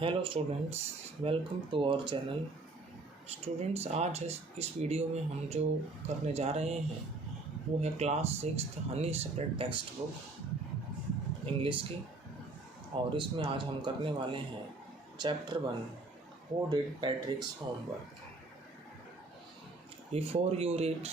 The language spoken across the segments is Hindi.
Hello students, welcome to our channel. Students, आज इस वीडियो में हम जो करने जा रहे हैं वो है class 6 Honey separate text book English की। और इसमें आज हम करने वाले हैं chapter 1 who did पैट्रिक्स homework. Before you read,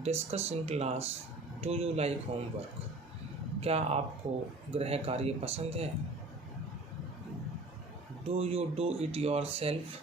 discuss in class, do you like homework. क्या आपको गृह कार्य पसंद है? Do you do it your self,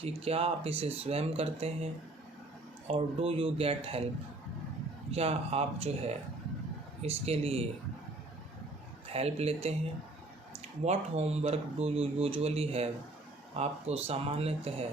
कि क्या आप इसे स्वयं करते हैं? और डू यू गेट हेल्प, क्या आप जो है इसके लिए हेल्प लेते हैं? What homework do you usually have, आपको सामान्यतः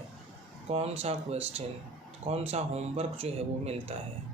कौन सा होमवर्क जो है वो मिलता है।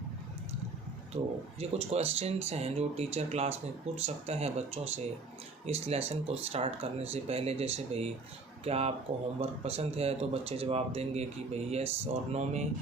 तो ये कुछ क्वेश्चंस हैं जो टीचर क्लास में पूछ सकता है बच्चों से इस लेसन को स्टार्ट करने से पहले। जैसे भाई, क्या आपको होमवर्क पसंद है? तो बच्चे जवाब देंगे कि भाई यस और नो में।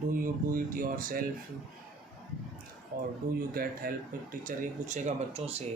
Do you do it yourself और do you get help. Teacher ये पूछेगा बच्चों से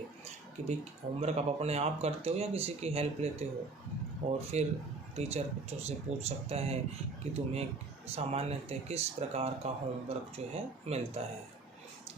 कि भाई होमवर्क आप अपने आप करते हो या किसी की हेल्प लेते हो। और फिर टीचर बच्चों से पूछ सकता है कि तुम्हें सामान्यतः किस प्रकार का होमवर्क जो है मिलता है।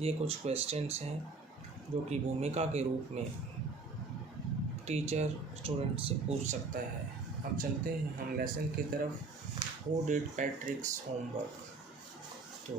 ये कुछ क्वेश्चंस हैं जो कि भूमिका के रूप में टीचर स्टूडेंट से पूछ सकता है। अब चलते हैं हम लेसन की तरफ। Who did पैट्रिक्स homework. तो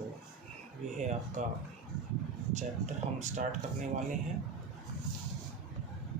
ये है आपका चैप्टर, हम स्टार्ट करने वाले हैं।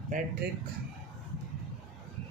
Patrick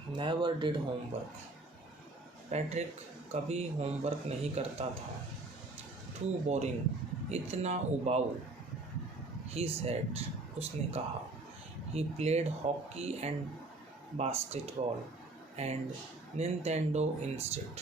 never did homework. Patrick कभी होमवर्क नहीं करता था। टू बोरिंग, इतना उबाऊ। ही सेड, उसने कहा। He played hockey and basketball and Nintendo instead.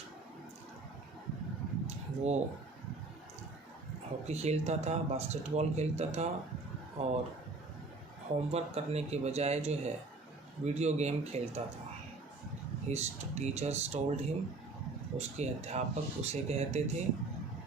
वो हॉकी खेलता था, बास्केटबॉल खेलता था और होमवर्क करने के बजाय जो है वीडियो गेम खेलता था। हिज टीचर्स टोल्ड हिम, उसके अध्यापक उसे कहते थे,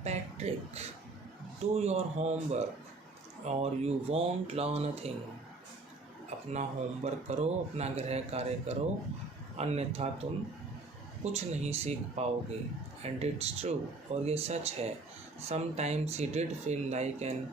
पैट्रिक डू योर होमवर्क और you want learn a thing. अपना होमवर्क करो, अपना गृह कार्य करो, अन्यथा तुम कुछ नहीं सीख पाओगे। एंड इट्स ट्रू, और ये सच है। Sometimes he did feel like an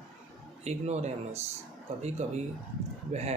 ignoramus, कभी कभी वह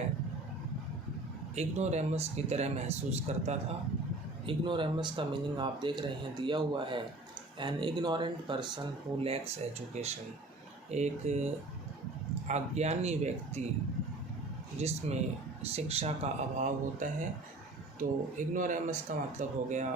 इग्नोरेमस की तरह महसूस करता था। इग्नोरेमस का मीनिंग आप देख रहे हैं, दिया हुआ है। An ignorant person who lakhs education, एक अज्ञानी व्यक्ति जिसमें शिक्षा का अभाव होता है। तो इग्नोरेमस का मतलब हो गया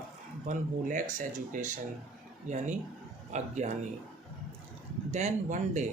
वन हु लैक्स एजुकेशन, यानी अज्ञानी। Then one day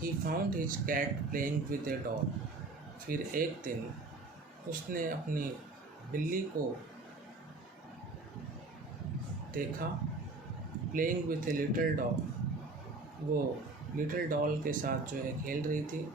he found his cat playing with a doll. फिर एक दिन उसने अपनी बिल्ली को देखा, playing with a little doll, वो लिटिल डॉल के साथ जो है खेल रही थी।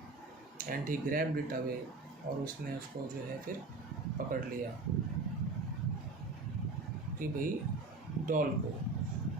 And he grabbed it away, और उसने उसको जो है फिर पकड़ लिया कि भाई डॉल को।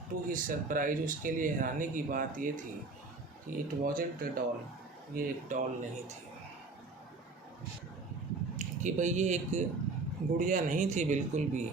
टू हिज सरप्राइज, उसके लिए हैरानी की बात ये थी कि इट वॉजंट ए डॉल, ये एक डॉल नहीं थी। कि भाई ये एक गुड़िया नहीं थी बिल्कुल भी,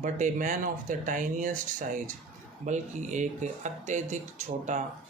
but a man of the tiniest size, बल्कि एक अत्यधिक छोटा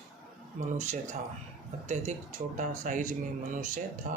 मनुष्य था। अत्यधिक छोटा साइज में मनुष्य था।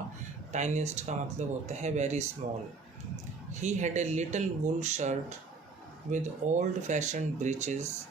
टाइनीएस्ट का मतलब होता है very small. He had a little wool shirt with old fashioned breeches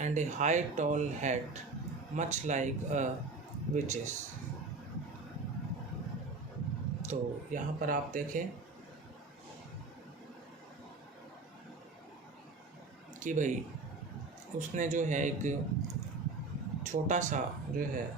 and a high tall hat much like a witches. तो यहाँ पर आप देखें कि भाई उसने जो है एक छोटा सा जो है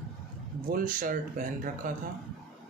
वुल शर्ट पहन रखा था।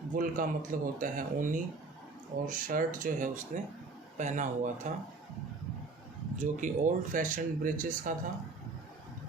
वुल का मतलब होता है ऊनी, और शर्ट जो है उसने पहना हुआ था जो कि ओल्ड फैशन ब्रीचेस का था।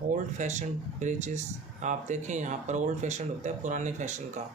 ओल्ड फैशन ब्रीचेस आप देखें, यहाँ पर ओल्ड फैशन होता है पुराने फैशन का,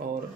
और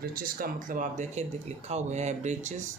ब्रीचेस का मतलब आप देखें लिखा हुआ है ब्रीचेस।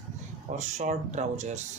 और short trousers,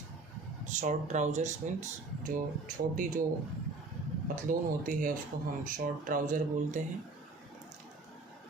short trousers means जो छोटी जो पतलून होती है उसको हम शॉर्ट ट्राउज़र बोलते हैं।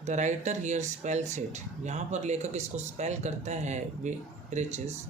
The writer here spells it, यहाँ पर लेखक इसको स्पेल करता है ब्रीचेस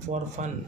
फॉर फन,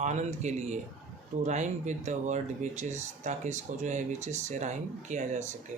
आनंद के लिए, to rhyme with the word witches, ताकि इसको जो है विचेस से राइम किया जा सके।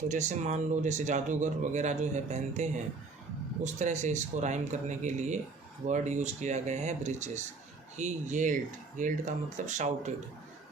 तो जैसे मान लो जैसे जादूगर वगैरह जो है पहनते हैं, उस तरह से इसको राइम करने के लिए वर्ड यूज किया गया है ब्रिचेस। ही येल्ड, येल्ड का मतलब शाउटेड,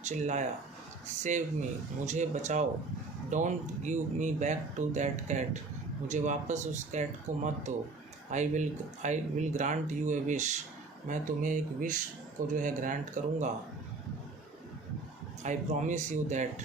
चिल्लाया। सेव मी, मुझे बचाओ। Don't give me back to that cat, मुझे वापस उस कैट को मत दो। I will grant you a wish, मैं तुम्हें एक विश को जो है ग्रांट करूँगा। आई प्रॉमिस यू दैट,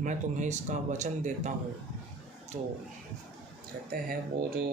मैं तुम्हें इसका वचन देता हूँ। तो कहते हैं वो जो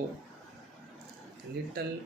लिटल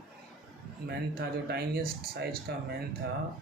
मैन था, जो टाइनिएस्ट साइज का मैन था,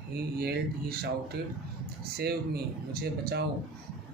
he yelled, he shouted, save me, मुझे बचाओ।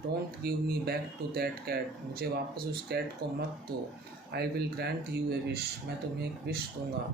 Don't give me back to that cat, मुझे वापस उस कैट को मत दो। I will grant you a wish, मैं तुम्हें एक विश दूंगा।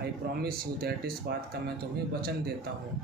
आई प्रॉमिस यू दैट, इस बात का मैं तुम्हें वचन देता हूँ।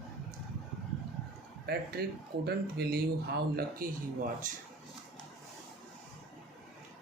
Patrick couldn't believe how lucky he was,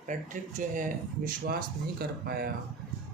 Patrick जो है विश्वास नहीं कर पाया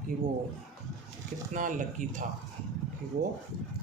कि वो कितना लकी था, कि वो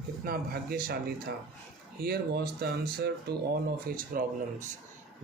कितना भाग्यशाली था। Here was the answer to all of his problems,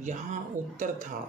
यहाँ उत्तर था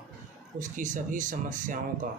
उसकी सभी समस्याओं का।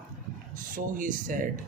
So he said,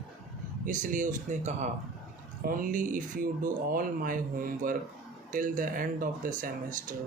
इसलिए उसने कहा, only if you do all my homework till the end of the semester,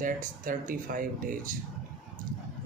that's 35 days,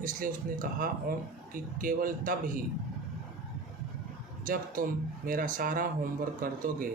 इसलिए उसने कहा कि केवल तब ही जब तुम मेरा सारा होमवर्क कर दोगे,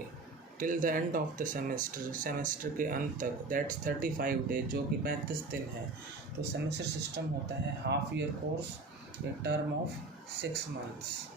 till the end of the semester, semester के अंत तक, दैट्स 35 डेज, जो कि 35 दिन है। तो सेमेस्टर सिस्टम होता है हाफ ईयर कोर्स, या टर्म ऑफ 6 मंथ्स।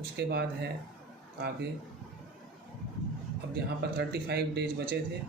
उसके बाद है आगे, अब यहाँ पर 35 डेज बचे थे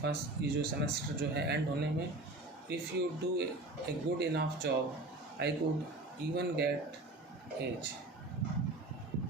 फर्स्ट ये जो सेमेस्टर जो है एंड होने में। If you do a good enough job, I could even get A.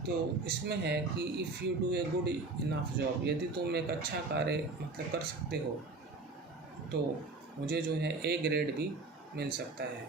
तो इसमें है कि if you do a good enough job, यदि तुम एक अच्छा कार्य मतलब कर सकते हो तो मुझे जो है ए ग्रेड भी मिल सकता है।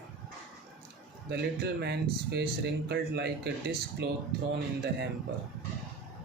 The little man's face wrinkled like a dish cloth thrown in the hamper.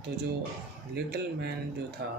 तो जो लिटिल मैन जो था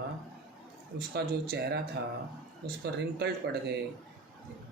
उसका जो चेहरा था उस पर रिंकल्ड पड़ गए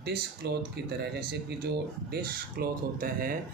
डिस्क क्लॉथ की तरह, जैसे कि जो डिस्क क्लॉथ होता है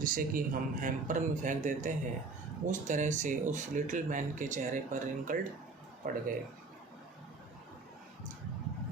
जिसे कि हम हैम्पर में फेंक देते हैं, उस तरह से उस लिटिल मैन के चेहरे पर रिंकल्ड पड़ गए।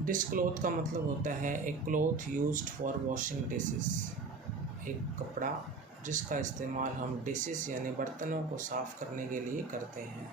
डिस्क क्लॉथ का मतलब होता है a cloth used for washing dishes, एक कपड़ा जिसका इस्तेमाल हम डिशेस यानी बर्तनों को साफ़ करने के लिए करते हैं।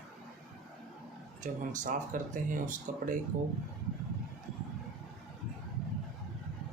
जब हम साफ़ करते हैं उस कपड़े को,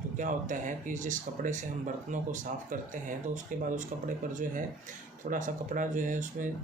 तो क्या होता है कि जिस कपड़े से हम बर्तनों को साफ़ करते हैं तो उसके बाद उस कपड़े पर जो है थोड़ा सा कपड़ा जो है उसमें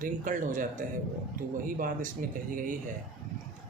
रिंकल्ड हो जाता है वो। तो वही बात इसमें कही गई है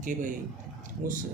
कि भाई उस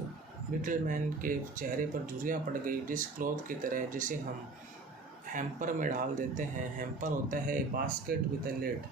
लिटिल मैन के चेहरे पर झुर्रियाँ पड़ गई डिस्क क्लॉथ की तरह, जिसे हम हैम्पर में डाल देते हैं। हैम्पर होता है बास्केट विद अ लिड,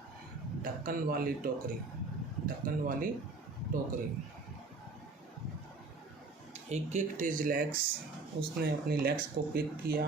ढक्कन वाली टोकरी, ढक्कन वाली टोकरी। ही किक्ड हिज लेग्स, उसने अपनी लेग्स को किक किया।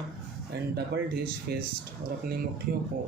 एंड डबल्ड हिज फिस्ट, और अपनी मुट्ठियों को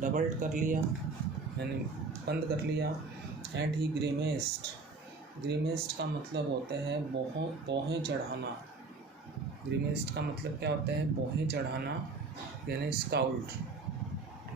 डबल्ड कर लिया यानी बंद कर लिया। एंड ही ग्रीमेस्ड, ग्रीमेस्ड का मतलब होता है बोहें चढ़ाना। ग्रीमेस्ड का मतलब क्या होता है? बोहें चढ़ाना यानी स्काउल्ड।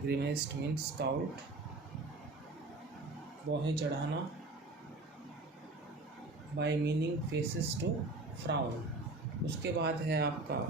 ग्रीमेस्ड मीन्स स्काउल्ड, बोहें चढ़ाना। By meaning faces to frown. उसके बाद है आपका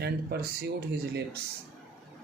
and pursued his lips.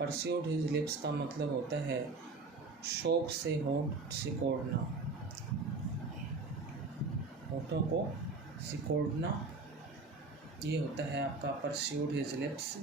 Pursued his lips का मतलब होता है शोक से होंठ सिकोड़ना, होठों को सिकोड़ना, ये होता है आपका परस्यूड हिज लिप्स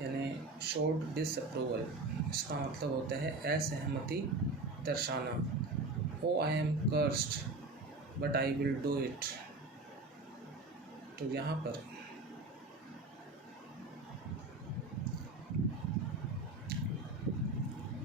यानी शोड डिसअप्रूवल। इसका मतलब होता है असहमति दर्शाना। Oh I am cursed but I will do it. तो यहाँ पर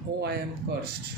oh I am cursed,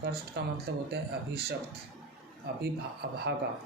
cursed का मतलब होता है अभिशप्त, अभागा।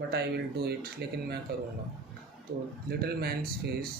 But I will do it, लेकिन मैं करूँगा। तो little man's face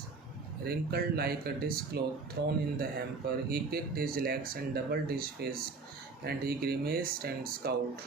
wrinkled like a dishcloth thrown in the hamper. He kicked his legs and doubled his fist, and he grimaced and scowled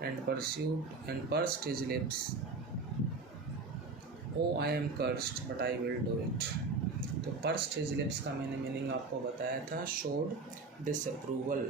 and pursed his lips. Oh, I am cursed, but I will do it. तो पर्स्ट हिज लिप्स का मैंने मीनिंग आपको बताया था, शोड डिसअप्रूवल,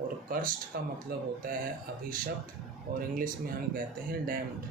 और कर्स्ट का मतलब होता है अभिशप्त, और इंग्लिश में हम कहते हैं damned,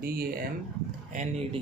DAMNED।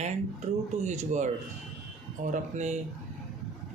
And true to his word, और अपने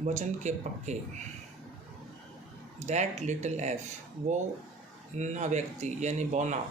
वचन के पक्के। दैट लिटिल एफ, वो नन्हा व्यक्ति यानी बोना,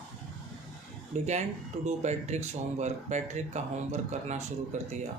began to do Patrick's homework, Patrick का होमवर्क करना शुरू कर दिया।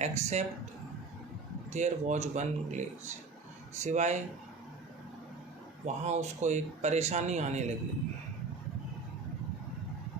Except there was one glitch, सिवाय वहाँ उसको एक परेशानी आने लगी।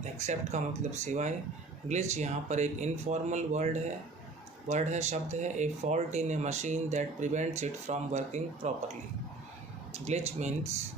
एक्सेप्ट का मतलब सिवाय, ग्लिच यहाँ पर एक इनफॉर्मल वर्ड है, शब्द है। ए fault in A machine that prevents it from working properly. Glitch means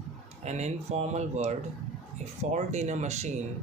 an informal word, A fault in a machine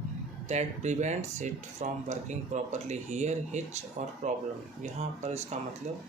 that prevents it from working properly। Here hitch और problem, यहाँ पर इसका मतलब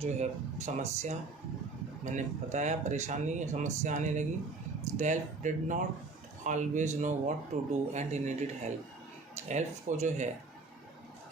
जो है समस्या, मैंने बताया परेशानी या समस्या आने लगी। The elf did not always know what to do and he needed help। Elf को जो है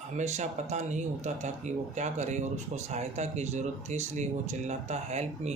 हमेशा पता नहीं होता था कि वो क्या करे और उसको सहायता की ज़रूरत थी, इसलिए वो चिल्लाता help me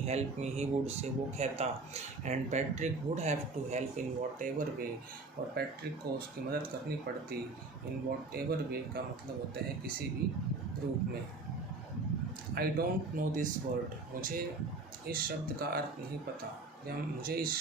he would say, वो कहता। And Patrick would have to help in whatever way, और पैट्रिक को उसकी मदद करनी पड़ती। इन वॉट एवर वे का मतलब होता है किसी भी रूप में। I don't know this word, मुझे इस शब्द का अर्थ नहीं पता, या मुझे इस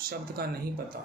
शब्द का नहीं पता।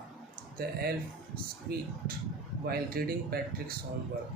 The elf squeaked while reading Patrick's homework,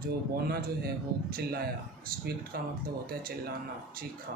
जो बोना जो है वो चिल्लाया। स्क्वीक्ड का मतलब होता है चिल्लाना, चीखा।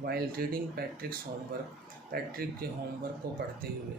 While reading Patrick's homework, Patrick के होमवर्क को पढ़ते हुए।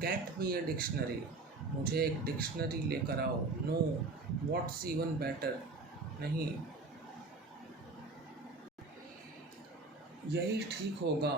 गेट मी ए डिक्शनरी, मुझे एक डिक्शनरी लेकर आओ। नो, व्हाट्स इवन बेटर, नहीं, यही ठीक होगा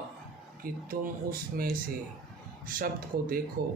कि तुम उसमें से शब्द को देखो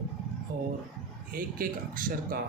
और एक एक अक्षर का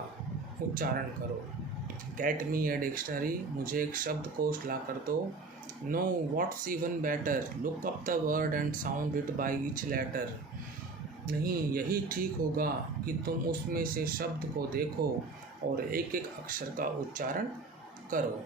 उच्चारण करो। गेट मी ए डिक्शनरी, मुझे एक शब्दकोश ला कर दो। No, what's even better, look up the word and sound it by each letter. नहीं, यही ठीक होगा कि तुम उसमें से शब्द को देखो और एक एक अक्षर का उच्चारण करो।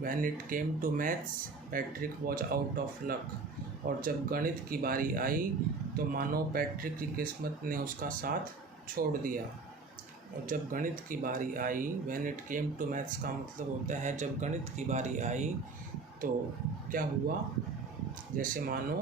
When it came to maths, Patrick was out of luck, और जब गणित की बारी आई तो मानो पैट्रिक की किस्मत ने उसका साथ छोड़ दिया। और जब गणित की बारी आई, when it came to maths का मतलब होता है जब गणित की बारी आई तो क्या हुआ, जैसे मानो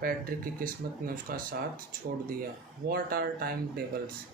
पैट्रिक की किस्मत ने उसका साथ छोड़ दिया। व्हाट आर टाइम टेबल्स,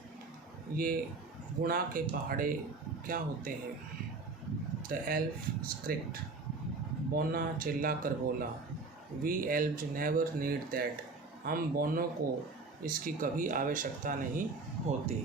ये गुणा के पहाड़े क्या होते हैं। द एल्फ स्क्रिक्ट, बोना चिल्ला कर बोला। We elves never need that, हम बोनों को इसकी कभी आवश्यकता नहीं होती।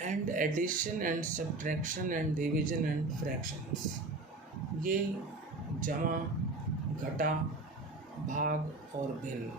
And addition and subtraction and division and fractions, ये जमा, घटा, भाग और भिन्न,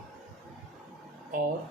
और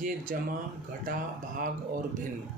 ये जमा, घटा, भाग और भिन्न।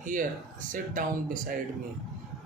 Here sit down beside me,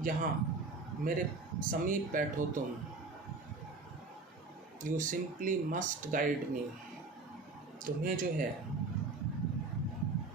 यहाँ मेरे समीप बैठो तुम। You simply must guide me, तुम्हें जो है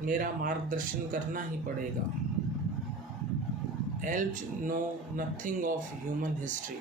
मेरा मार्गदर्शन करना ही पड़ेगा। Elves know nothing of human history,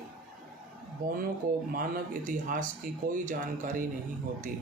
बोनों को मानव इतिहास की कोई जानकारी नहीं होती।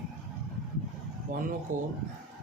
बोनों को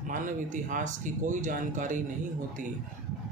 मानव इतिहास की कोई जानकारी नहीं होती।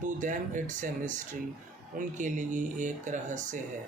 To them it's a mystery, उनके लिए एक रहस्य है।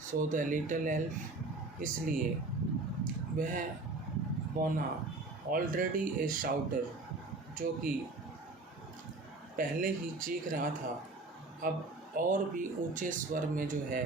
सो द लिटिल एल्फ, इसलिए वह बोना, ऑलरेडी ए शाउटर, जो कि पहले ही चीख रहा था, अब और भी ऊंचे स्वर में जो है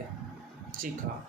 चीखा।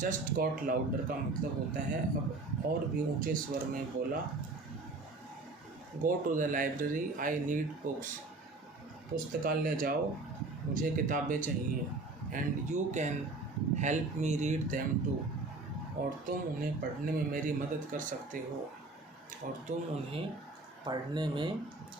जस्ट गॉट लाउडर का मतलब होता है अब और भी ऊंचे स्वर में बोला। Go to the library, I need books, पुस्तकालय जाओ, मुझे किताबें चाहिए। And you can help me read them too, और तुम उन्हें पढ़ने में मेरी मदद कर सकते हो।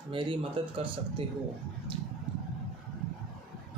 मेरी मदद कर सकते हो।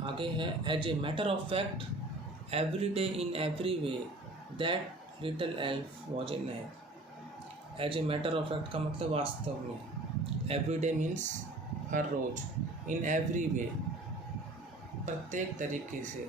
आगे है as a matter of fact every day in every way that little elf was a nag. As a matter of fact का मतलब वास्तव में, एवरी डे मीन्स हर रोज, इन एवरी वे प्रत्येक तरीके से,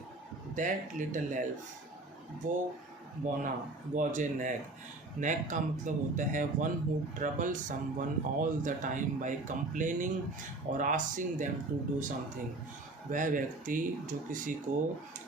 दैट लिटिल एल्फ वो बौना, वॉज ए नैग। नैग का मतलब होता है one who trouble someone all the time by complaining और asking them to do something. वह व्यक्ति जो किसी को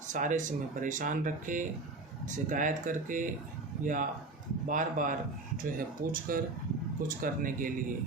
सारे समय परेशान रखे, शिकायत करके या बार बार जो है पूछ कर कुछ करने के लिए,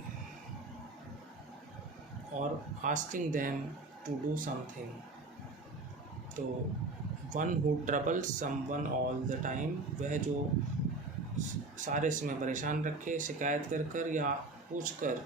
और asking them to do something. तो one who troubles someone all the time, वह जो सारे समय परेशान रखे, शिकायत कर कर या पूछ कर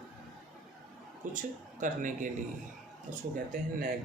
कुछ करने के लिए, उसको कहते हैं nag.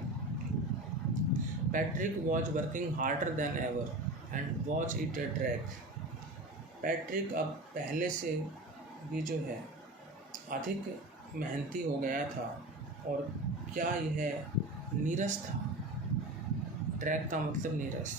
Patrick was working harder than ever and was it A drag. Patrick अब पहले से भी जो है अधिक मेहनती हो गया था, और क्या यह नीरस था। ड्रैग का मतलब नीरस।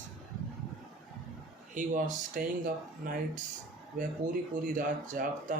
He was staying up nights, वह पूरी पूरी रात जागता।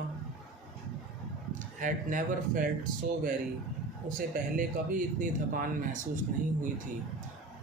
Had never felt so very, उसे पहले कभी इतनी थकान महसूस नहीं हुई थी।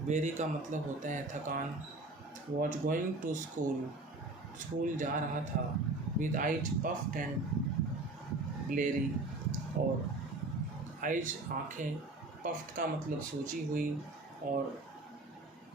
वेरी का मतलब होता है थकान। Was going to school, school जा रहा था। With eyes puffed and bleary, और आइज आँखें, पफ्ड का मतलब सोची हुई, और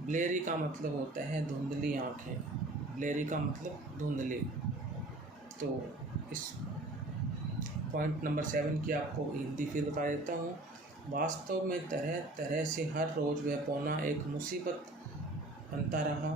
ब्लेरी का मतलब होता है धुंधली आँखें। ब्लेरी का मतलब धुंधली। तो इस पॉइंट नंबर 7 की आपको हिंदी फिर बता देता हूँ। वास्तव में तरह तरह से हर रोज़ वह पौना एक मुसीबत बनता रहा।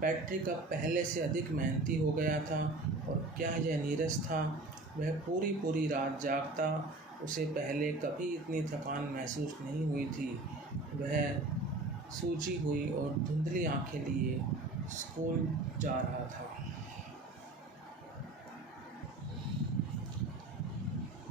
पैट्रिक अब पहले से अधिक मेहनती हो गया था, और क्या यह नीरस था। वह पूरी पूरी रात जागता, उसे पहले कभी इतनी थकान महसूस नहीं हुई थी। वह सूजी हुई और धुंधली आंखें लिए स्कूल जा रहा था।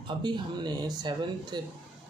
अभी हमने 7th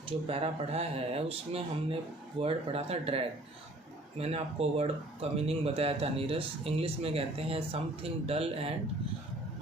जो पैरा पढ़ा है उसमें हमने वर्ड पढ़ा था ड्रैग। मैंने आपको वर्ड का मीनिंग बताया था नीरस। इंग्लिश में कहते हैं समथिंग डल एंड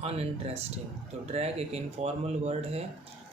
अनइंटरेस्टिंग। तो ड्रैग एक इनफॉर्मल वर्ड है,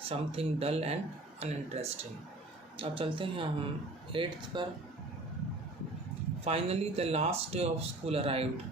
समथिंग डल एंड अनइंटरेस्टिंग। अब चलते हैं हम 8th पर। Finally the last day of school arrived,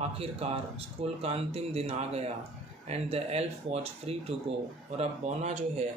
आखिरकार स्कूल का अंतिम दिन आ गया। And the elf was free to go, और अब बौना जो है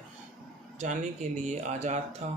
जाने के लिए आज़ाद था।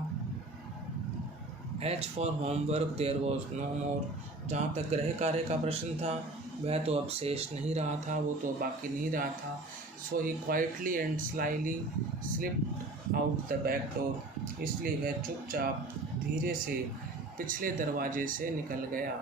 As for homework there was no more, जहाँ तक गृह कार्य का प्रश्न था वह तो अब शेष नहीं रहा था, वो तो बाकी नहीं रहा था। So he quietly and slyly slipped out the back door, इसलिए वह चुपचाप धीरे से पिछले दरवाजे से निकल गया।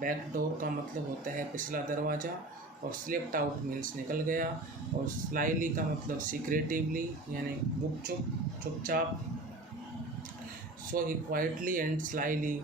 बैक डोर का मतलब होता है पिछला दरवाज़ा, और स्लिप्ड आउट मीन्स निकल गया, और स्लाइली का मतलब सीक्रेटिवली यानी गुपचुप, चुपचाप। So he quietly and slyly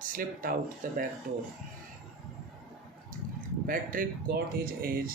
slipped out the back door. Patrick got his age.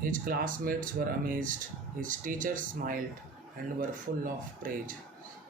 His classmates were amazed. His teachers smiled and were full of praise.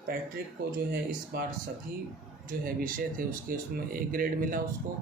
Patrick को जो है इस बार सभी जो है विषय थे उसके उसमें A ग्रेड मिला उसको।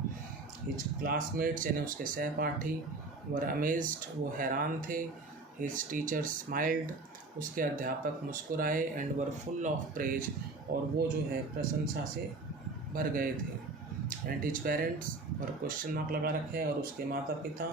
His classmates यानी उसके सहपाठी were amazed, वो हैरान थे। His teachers smiled, उसके अध्यापक मुस्कुराए। And were full of praise, और वो जो है प्रशंसा से भर गए थे। एंड हिज पेरेंट्स, और क्वेश्चन मार्क लगा रखे हैं, और उसके माता पिता।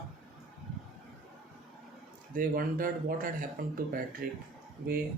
They wondered what had happened to Patrick, वे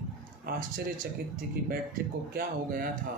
आश्चर्यचकित थी कि पैट्रिक को क्या हो गया था।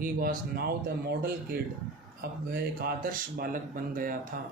He was now the model kid, अब वह एक आदर्श बालक बन गया था।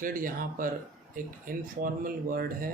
किड यहाँ पर एक इनफॉर्मल वर्ड है।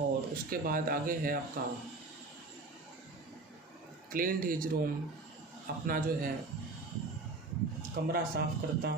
और उसके बाद आगे है आपका क्लीन्ड हिज रूम, अपना जो है कमरा साफ करता।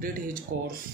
डिड हिज कोर्स,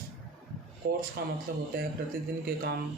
कोर्स का मतलब होता है प्रतिदिन के काम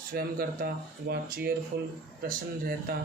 स्वयं करता। वह चीयरफुल, प्रसन्न रहता।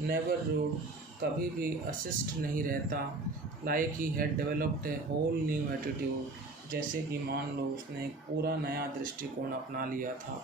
नेवर रूड, कभी भी असिस्ट नहीं रहता। Like he had developed a whole new attitude, जैसे कि मान लो उसने एक पूरा नया दृष्टिकोण अपना लिया था।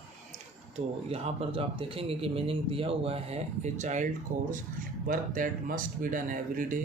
तो यहाँ पर जो आप देखेंगे कि मीनिंग दिया हुआ है, a child course work that must be done every day,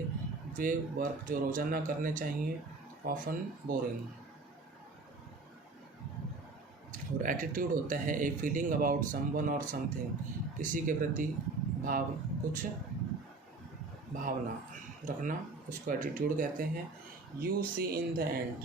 way work जो रोज़ाना करने चाहिए, ऑफन बोरिंग। और एटीट्यूड होता है ए फीलिंग अबाउट समवन और समथिंग, किसी के प्रति कुछ भावना रखना, उसको एटीट्यूड कहते हैं। You see in the end,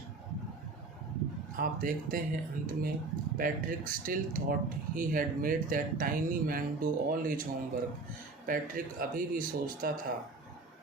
आप देखते हैं अंत में, Patrick still thought he had made that tiny man do all his homework. Patrick अभी भी सोचता था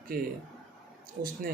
कि उसने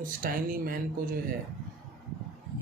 उस टाइनी मैन को जो है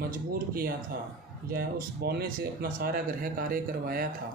मजबूर किया था या उस बौने से अपना सारा गृह कार्य करवाया था।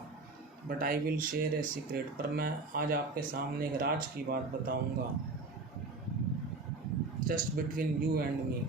But I will share a secret, पर मैं आज आपके सामने एक राज की बात बताऊंगा। Just between you and me,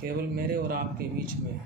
केवल मेरे और आपके बीच में।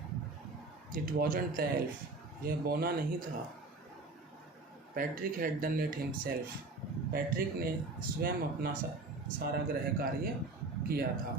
इट वॉजंट द एल्फ, यह बौना नहीं था। Patrick had done it himself, Patrick ने स्वयं अपना सारा गृह कार्य किया था।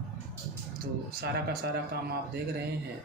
तो सारा का सारा काम आप देख रहे हैं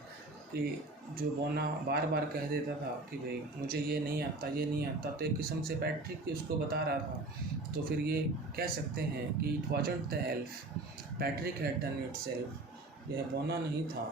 कि जो बौना बार बार कह देता था कि भाई मुझे ये नहीं आता, ये नहीं आता, तो एक किस्म से पैट्रिक भी उसको बता रहा था। तो फिर ये कह सकते हैं कि it wasn't the elf, Patrick had done it self, यह बौना नहीं था,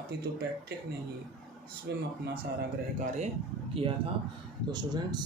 अभी तो पैट्रिक ने ही स्वयं अपना सारा गृह कार्य किया था। तो स्टूडेंट्स,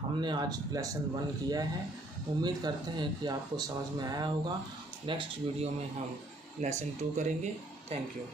हमने आज लेसन 1 किया है। उम्मीद करते हैं कि आपको समझ में आया होगा। नेक्स्ट वीडियो में हम लेसन 2 करेंगे। Thank you.